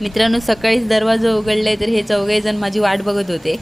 मित्रांनो सकाळीच दरवाजा उघडलाय तर हे चौघे जण माझी वाट बघत होते.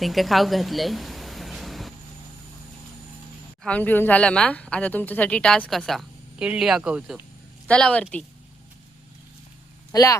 त्यांना खाऊ घातलंय. खाऊन पिऊन झाला मा. आता तुमच्यासाठी टास्क कसा किडली आकवचो. चला वरती. हला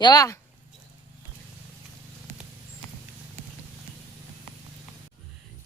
येवा.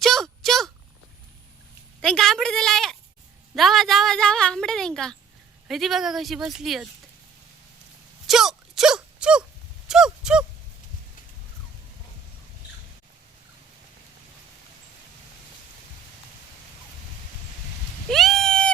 चू चू त्यांका आंबडे दिला. जावा जावा जावा आंबडे त्यांका. ती बघा कशी बसली आहेत. चू चू चू चू चू.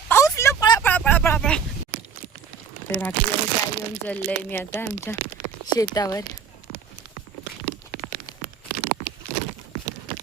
पाऊस पळा पळा पळा पळा पळा. तर बाकी काय घेऊन चाललंय मी आता आमच्या शेतावर.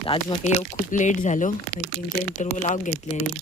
आज मग येऊ खूप लेट झालो. तर लावून घेतले आणि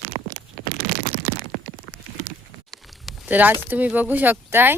तर आज तुम्ही बघू शकताय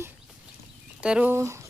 तर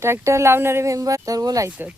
ट्रॅक्टर लावणारे मेंबर तर लायतात.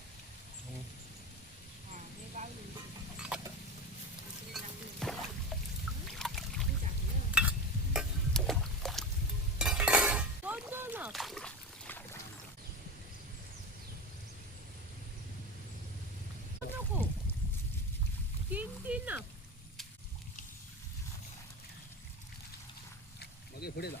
पुढे लाव.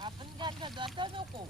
आपण काय जातो नको.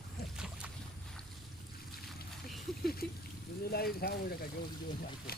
लाईट सांगू नका. जेवण जेवण सांगतो.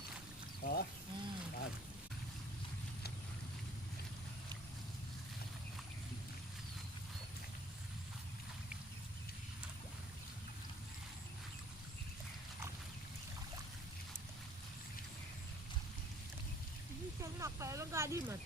गाडी मत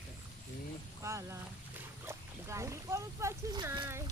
गाडी कोण पासून नाही.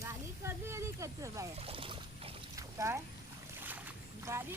गाडी कधी आली कच बाया काय गाडी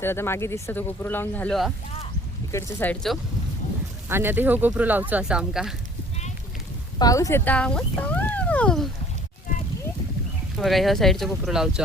तर आता मागे दिसतं तो कोपरू लावून झालो इकडच्या साईडचो. आणि आता हो कोपरू लावचो असा आमका. पाऊस येता मस्त बघा. ह्या साईडचो कोपरू लावचो.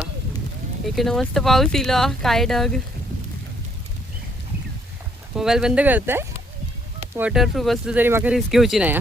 इकडे मस्त पाऊस इलो. काय ढग. मोबाईल बंद करताय. वॉटरप्रूफ असलं तरी माका रिस्क घेऊची नाही.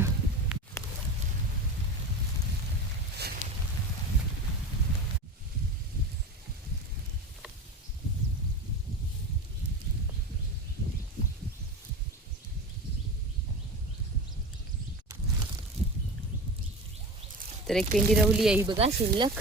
तर एक पेंडी रवली आहे बघा शिल्लक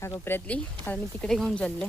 ह्या कोपऱ्यातली. आता मी तिकडे घेऊन चालले.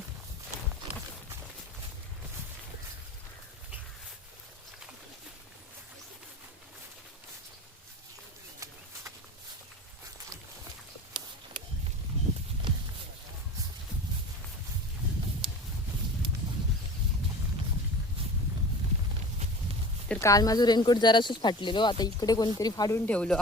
तर काल माझं रेनकोट जरासच फाटलेलो. आता इकडे कोणतरी फाडून ठेवलो.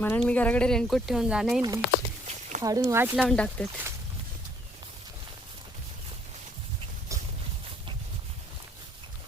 म्हणून मी घराकडे रेनकोट ठेवून जाणंही नाही. फाडून वाट लावून टाकतात.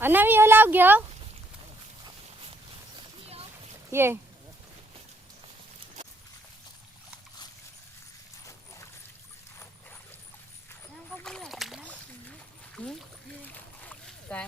अन्ना मी येऊ लाव घ्या. ये काय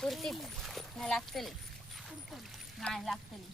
कुर्ती नाही लागतले. नाही लागतले.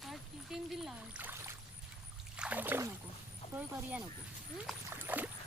नको करूया नको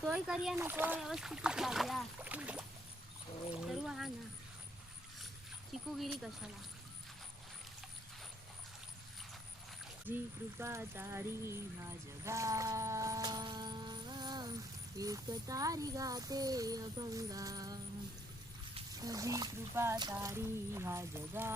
सोय करूया नको व्यवस्थित लावूया सर्व हा ना चिकूगिरी कशाला जी कृपा तारी ह्या जगा एक तारी गाते अभंगा तुझी कृपा तारी ह्या जगा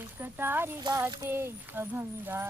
एक तारी गाते अभंगा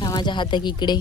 माझ्या हातात इकडे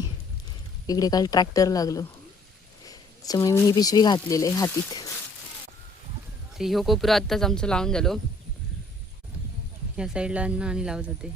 इकडे काल ट्रॅक्टर लागलो त्याच्यामुळे मी ही पिशवी घातलेली आहे हातीत ते ह्यो कोपरा आत्ताच आमचं लावून झालो या साईडला अन्न आणि लावत होते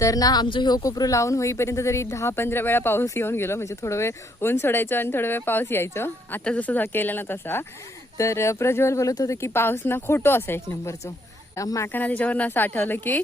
तर ना आमचं ह्यो कोपरं लावून होईपर्यंत तरी 10-15 वेळा पाऊस येऊन गेलो म्हणजे थोडं वेळ ऊन सोडायचं आणि थोडा वेळ पाऊस यायचं आता जसं केलं ना तसा तर प्रज्वल बोलत होतं की पाऊस ना खोटो असा 1 नंबरचं माकाना त्याच्यावर असं आठवलं की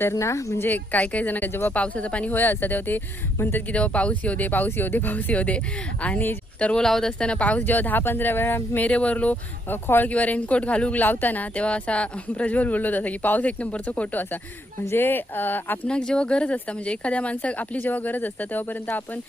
तर ना म्हणजे काही जण जेव्हा पावसाचं पाणी होय असतं तेव्हा ते म्हणतात की तेव्हा पाऊस येऊ दे पाऊस येऊ दे पाऊस येऊ दे आणि तरव लावत असताना पाऊस जेव्हा 10-15 वेळा मेरेवरलो खॉळ किंवा रेनकोट घालून लावताना तेव्हा असा प्रज्वल बोललो तसा की पाऊस 1 नंबरचं खोटो असा म्हणजे आपणाक जेव्हा गरज असतं म्हणजे एखाद्या माणसा आपली जेव्हा गरज असतं तेव्हापर्यंत आपण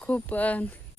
खूप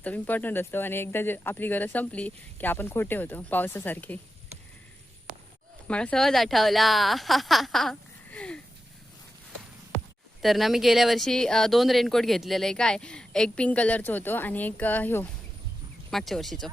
इम्पॉर्टंट असतो आणि एकदा जे आपली गरज संपली की आपण खोटे होतो पावसासारखे मला सहज आठवला तर ना मी गेल्या वर्षी 2 रेनकोट घेतलेले आहे काय एक पिंक कलरचं होतं आणि एक ह्यो मागच्या वर्षीचं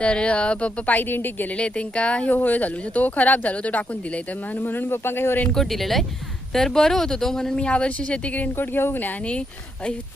तर पप्पा पायी दिंडीक गेलेले त्यांका ह्यो होय झालो म्हणजे तो खराब झालो तो टाकून दिलाय तर म्हणून पप्पांका ह्यो रेनकोट दिलेला आहे तर बरं होतो तो म्हणून मी ह्या वर्षी शेतीक रेनकोट घेऊ नये आणि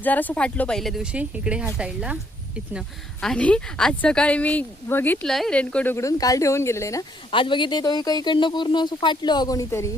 जरासं फाटलो पहिल्या दिवशी इकडे ह्या साईडला इथनं आणि आज सकाळी मी बघितलंय रेनकोट उघडून काल ठेवून गेलेलं आहे ना आज बघितले तो इकडनं पूर्ण असं फाटलं कोणीतरी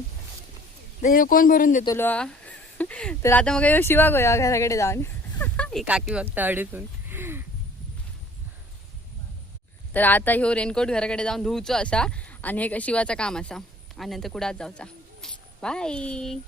तर हे कोण भरून देतो लो तर आता मग शिवा गोया घराकडे जाऊन ही काकी बघता अडीतून तर आता ह्यो रेनकोट घराकडे जाऊन धुवचो असा आणि हे शिवाचं काम असा आणि नंतर कुडात जाऊचा बाय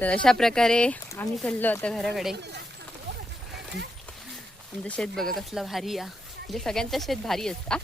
तर अशा प्रकारे आम्ही चाललो आता घराकडे आमचं शेत बघा कसलं भारी आहे म्हणजे सगळ्यांचं शेत भारी असता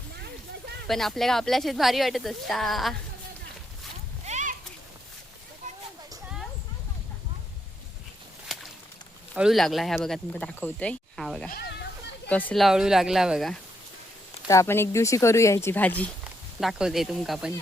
पण आपल्या शेत भारी वाटत असता अळू लागला ह्या बघा तुमका दाखवतोय हा बघा कसला अळू लागला बघा तर आपण एक दिवशी करू यायची भाजी दाखवते तुमका पण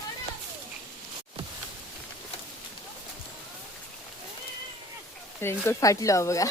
रेनकोट फाटलं बघा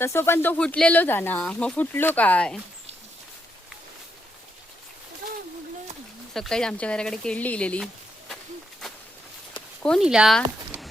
तसं पण तो फुटलेलो ना मग फुटलो काय सकाळी आमच्या घराकडे केळी इलेली कोण इला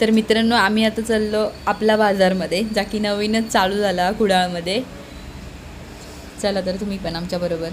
तर मित्रांनो आम्ही आता चाललो आपला बाजारमध्ये जा की नवीनच चालू झाला कुडाळमध्ये चला तर तुम्ही पण आमच्या बरोबर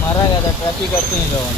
मारा आता ट्रॅफिक असते जाऊन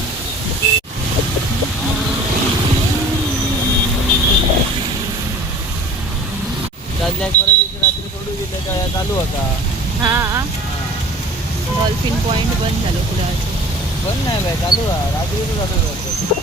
रात्री सोडू दिले चालू होता हा डॉल्फिन पॉइंट बंद झालं कुडाळचं पण नाही बाय चालू आहे रात्री चालू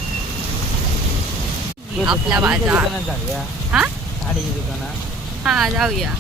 आपला बाजार दुकानात जाऊया हा साडीची दुकानात हा जाऊया.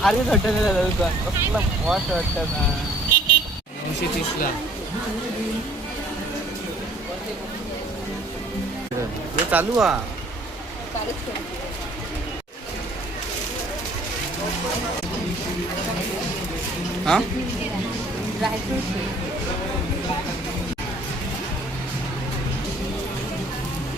भारी वाटतं ना दुकान कसलं मस्त वाटतं ना 930ला हे चालू आहे हा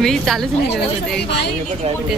मी चालूच नाही करत होते.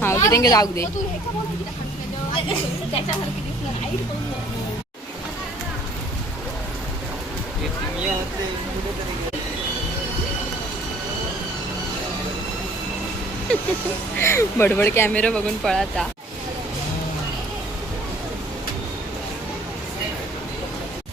हा ओके त्यांना जाऊ दे. बडबड कॅमेरा बघून पळाता.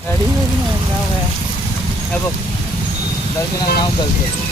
नाव आहे हे बघ दर्शनाचं नाव कळतं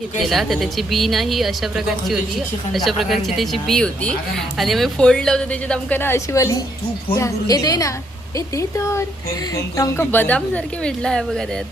घेतलेला तर त्याची बी नाही अशा प्रकारची होती. अशा प्रकारची त्याची बी होती आणि मी फोडलं होतं त्याच्यात आमका ना अशी वाली ए दे ना ए दे तर आमका बदाम सारखे भेटला आहे बघा त्यात.